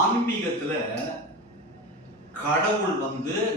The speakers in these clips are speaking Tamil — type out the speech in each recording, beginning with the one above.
ஆன்மீகத்துல கடவுள்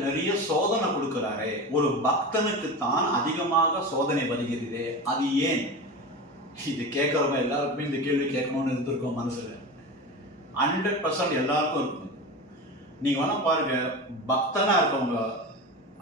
நிறைய சோதனை கொடுக்கிறாரே, ஒரு பக்தனுக்கு தான் அதிகமாக சோதனை வருகிறது. அது ஏன்? இது கேட்கறவங்க எல்லாருக்குமே இந்த கேள்வி கேட்கணும்னு இருந்திருக்கோம் மனசுல. 100% எல்லாருக்கும் இருக்கும். நீங்க வேணா பாருங்க, பக்தனா இருக்கவங்க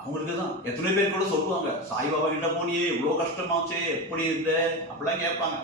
அவங்களுக்கு தான் எத்தனை பேர் கூட சொல்லுவாங்க, சாய்பாபா கிட்ட போனியே இவ்வளோ கஷ்டமாச்சே, எப்படி இருந்த அப்படிலாம் கேட்பாங்க.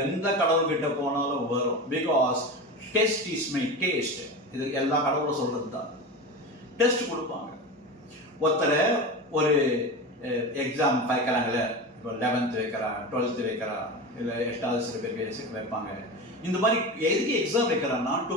எந்த கடவுள் கிட்ட போனாலும் வரும். Because test is my taste. இது எல்லா கடவுளும் சொல்றது தான். டெஸ்ட் கொடுப்பாங்க. ஒருத்தரை ஒரு எக்ஸாம் வைக்கிறாங்களே, இப்போ 11th வைக்கிறா, 12th வைக்கிறா, இல்லை 8வது சில பேர் வைப்பாங்க. இந்த மாதிரி எதுக்கு எக்ஸாம் வைக்கிறான்னா, டு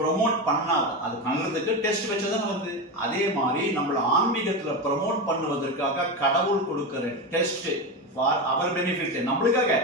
ப்ரொமோட் பண்ணாத அது பண்ணுறதுக்கு டெஸ்ட் வச்சதானே வருது. அதே மாதிரி நம்மள ஆன்மீகத்தில் ப்ரொமோட் பண்ணுவதற்காக கடவுள் கொடுக்கிற டெஸ்ட் ஃபார் அவர் பெனிஃபிட், நம்மளுக்காக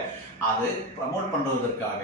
அது ப்ரமோட் பண்ணுவதற்காக.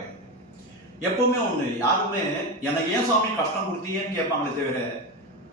எப்பவுமே ஒன்று, யாருமே எனக்கு ஏன் சாமி கஷ்டம் கொடுத்தீங்கன்னு கேட்பாங்களே தவிர,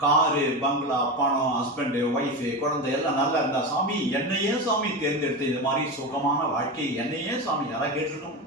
காரு, பங்களா, பணம், ஹஸ்பண்டு, ஒய்ஃபு, குழந்தை எல்லாம் நல்லா இருந்தா, சாமி என்னையே சாமி தேர்ந்தெடுத்து இது மாதிரி சுகமான வாழ்க்கை என்னையே சாமி யாராவது கேட்டிருக்கோம்?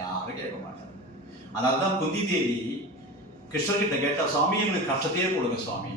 யாரும் கேட்க மாட்டாங்க. அதனால தான் குந்தி தேவி கிருஷ்ணர்கிட்ட கேட்டா, சாமி எங்களுக்கு கஷ்டத்தையே கொடுங்க சாமி.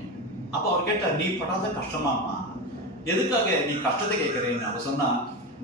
அப்போ அவர் கேட்டார், நீ படாத கஷ்டமாமா, எதுக்காக நீ கஷ்டத்தை கேட்குறேன்னு. அவர் சொன்னா,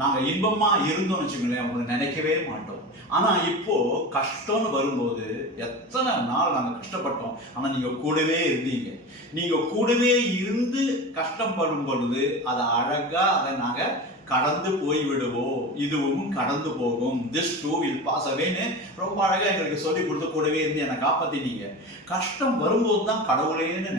நாங்கள் இன்பமா இருந்தோம்னு வச்சுக்கோங்களேன், உங்களை நினைக்கவே மாட்டோம். ஆனால் இப்போ கஷ்டம்னு வரும்போது எத்தனை நாள் நாங்கள் கஷ்டப்பட்டோம், ஆனால் நீங்கள் கூடவே இருந்தீங்க. நீங்கள் கூடவே இருந்து கஷ்டப்படும் பொழுது அதை அழகா அதை நாங்கள் கடந்து போய் விடுவோம், இதுவும் கடந்து போகும், திஸ் டூ வில் பாஸ் அவேன்னு ரொம்ப அழகா எங்களுக்கு சொல்லி கொடுத்து கூடவே இருந்து என்னை காப்பாத்தினீங்க. கஷ்டம் வரும்போது தான் கடவுளேன்னு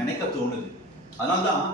நினைக்க தோணுது. அதனால்தான்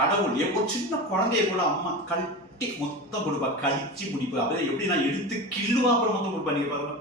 கடவுள் எப்போ சின்ன குழந்தைய கூட அம்மா கட்டி மொத்தம் கொடுப்பா, கழிச்சு முடிப்பா. அப்படியே எப்படின்னா எடுத்து கிள்ளுவா, அப்புறம் மொத்தம் கொடுப்பா. நீங்க பாருங்க,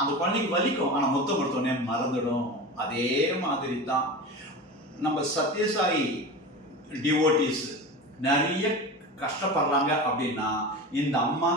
அந்த குழந்தைக்கு வலிக்கும், ஆனா மொத்தம் கொடுத்தோடனே மறந்துடும். அதே மாதிரி தான் நம்ம சத்யசாயி டிவோட்டிஸ் நிறைய கஷ்டப்படுறாங்க அப்படின்னா, இந்த அம்மா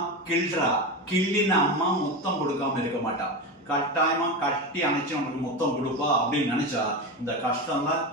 கிள்ளின அம்மா மொத்தம் கொடுக்காம இருக்க மாட்டா. கட்டாயமா கட்டி அணைச்சு அவனுக்கு மொத்தம் கொடுப்பா அப்படின்னு நினைச்சா, இந்த கஷ்டம்லாம்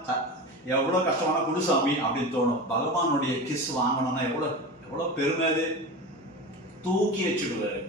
எவ்வளவு கஷ்டமான குடுசாமி அப்படின்னு தோணும். பகவானுடைய கிஸ் வாங்கணும்னா எவ்வளவு பெருமை, அது தூக்கி வச்சுடுவாரு.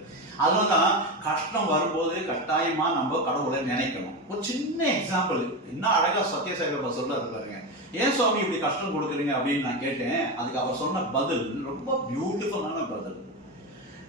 அதனாலதான் கஷ்டம் வரும்போது கட்டாயமா நம்ம கடவுளை நினைக்கணும். ஒரு சின்ன எக்ஸாம்பிள், என்ன அழகா சத்யசாயி பாபா சொல்றாரு பாருங்க. ஏன் சுவாமி இப்படி கஷ்டம் கொடுக்குறீங்க அப்படின்னு நான் கேட்டேன். அதுக்கு அவர் சொன்ன பதில் ரொம்ப பியூட்டிஃபுல்லான பதில்.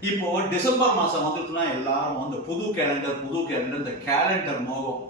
இப்போ டிசம்பர் மாசம் வந்துட்டுனா எல்லாரும் புது கேலண்டர் இந்த கேலண்டர் மோகம்.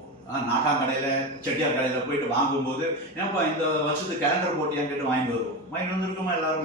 நாட்டாம் கடையில, செட்டியார் கடையில போயிட்டு வாங்கும்போது, ஏன்பா இந்த வருஷத்துக்கு கேலண்டர் போட்டியான்னு கேட்டு வாங்கிட்டு வருவோம். வாங்கிட்டு வந்துருக்கோமா எல்லாரும்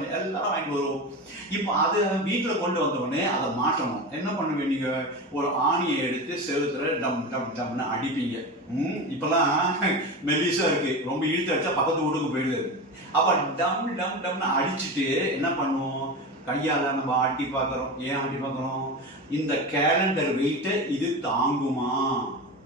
வாங்கிட்டு வருவோம். இப்போ அது வீட்டில் கொண்டு வந்தோடனே அதை மாற்றணும். என்ன பண்ணுவீங்க, நீங்க ஒரு ஆணியை எடுத்து செவுத்துல டம் டம் டம்னு அடிப்பீங்க. இப்பெல்லாம் மெலிசா இருக்கு, ரொம்ப இழுத்து அடிச்சா பக்கத்து வீட்டுக்கு போயிடுது. அப்ப டம் டம் டம்னு அடிச்சுட்டு என்ன பண்ணுவோம், கையால நம்ம ஆட்டி பார்க்கறோம். ஏன் ஆட்டி பார்க்கறோம்? இந்த கேலண்டர் வெயிட்ட இது தாங்குமா?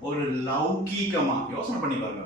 ஒரு லௌகீகமா யோசனை பண்ணி பாருங்க.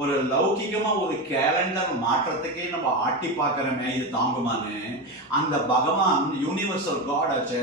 ஒரு லௌகிகமா ஒரு கேலண்டர் மாற்றத்துக்கே நம்ம ஆட்டி பார்க்கிறோமே, இது தாங்குமான்னு. அந்த பகவான் யூனிவர்சல் காட் ஆச்சு,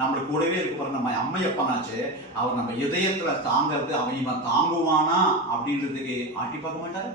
நம்மளுக்கு கூடவே இருக்க போற நம்ம அம்மையப்பனாச்சு, அவர் நம்ம இதயத்துல தாங்கிறது, அவன் இவன் தாங்குவானா அப்படின்றதுக்கு ஆட்டி பார்க்க மாட்டாரு,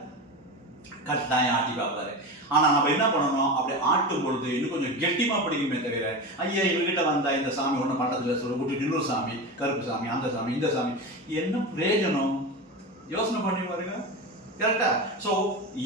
கட்டாயம் ஆட்டி பார்ப்பாரு. ஆனா நம்ம என்ன பண்ணணும், அப்படி ஆட்டும் பொழுது இன்னும் கொஞ்சம் கெட்டிமா பிடிக்குமே தவிர, ஐயா இவங்கிட்ட வந்தா இந்த சாமி ஒன்றும் பண்றதுல சொல்ல விட்டு இன்னொரு சாமி, கருப்பு சாமி, அந்த சாமி, இந்த சாமி, என்ன பிரயோஜனம்? யோசனை பண்ணி பாருங்க. கரெக்டா? சோ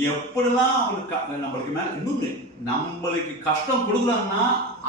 எப்படிலாம் அவருக்கு நம்மளுக்கு மேல இன்னொன்று, நம்மளுக்கு கஷ்டம் கொடுக்குறாங்கன்னா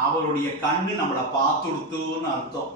அவருடைய கண்ணு நம்மளை பார்த்துடுத்துன்னு அர்த்தம்.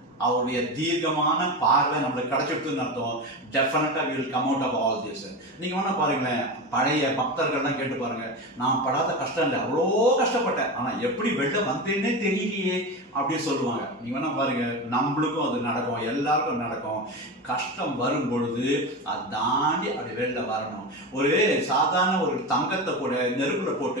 அவருடைய தீர்க்கமான பார்வை நம்மளுக்கு கிடைச்சிடுதுன்னு அர்த்தம். டெஃபினட்டா we will come out of all this. நீங்க வேணா பாருங்களேன், பழைய பக்தர்கள்லாம் கேட்டு பாருங்க, நான் படாத கஷ்டம் இல்லை, அவ்வளோ கஷ்டப்பட்டேன், ஆனா எப்படி வெளில வந்தேன்னே தெரியலையே அப்படின்னு சொல்லுவாங்க. நீங்க வேணா பாருங்க, நம்மளுக்கும் அது நடக்கும், எல்லாருக்கும் நடக்கும். கஷ்டம் வரும் பொழுது அதை தாண்டி அப்படி வெளில வரணும். ஒரு சாதாரண ஒரு தங்கத்தை கூட நெருப்புல போட்டு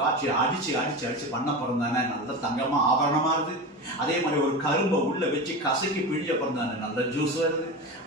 காய்ச்சி அடிச்சு அடிச்சு அடிச்சு பண்ண பிறந்தானே நல்ல தங்கமா ஆபரணமா இருக்கு. அதே மாதிரி ஒரு கரும்பை உள்ள வச்சு கசக்கி பிழிஞ்ச பிறந்தானே நல்ல ஜூஸ் வருது.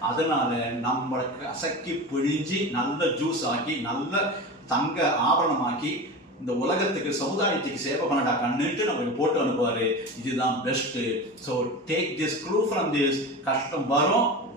அதனால நம்மளை கசக்கி பிழிஞ்சு நல்ல ஜூஸ் ஆக்கி நல்ல தங்க ஆபரணமாக்கி இந்த உலகத்துக்கு சமுதாயத்துக்கு சேவை பண்ணடா கண்ணுட்டு நமக்கு போட்டு அனுப்புவாரு. இதுதான் best. So take this clue from this. கஷ்டம்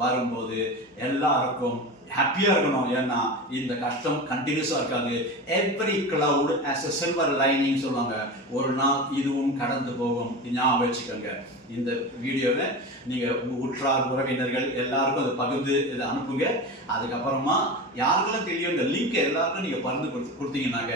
வரும்போது எல்லாருக்கும் ஹாப்பியா இருக்கணும். ஏன்னா இந்த கஷ்டம் கண்டினியூஸா இருக்காது. Every cloud as a silver lining சொல்லுவாங்க. ஒரு நாள் இதுவும் கடந்து போகும். ஞாபகம் வச்சுக்கோங்க. இந்த வீடியோவை நீங்க உங்க உற்றார் உறவினர்கள் எல்லாருக்கும் அதை பகிர்ந்து இதை அனுப்புங்க. அதுக்கப்புறமா யாருக்கெல்லாம் தெரியும் இந்த லிங்க் எல்லாருக்கும் நீங்க பகிர்ந்து கொடுத்தீங்கன்னாக்க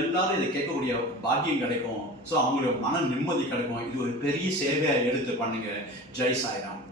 எல்லாரும் இதை கேட்கக்கூடிய பாக்கியம் கிடைக்கும். ஸோ அவங்களுக்கு மன நிம்மதி கிடைக்கும். இது ஒரு பெரிய சேவையை எடுத்து பண்ணுங்க. ஜெய் சாய்ராம்.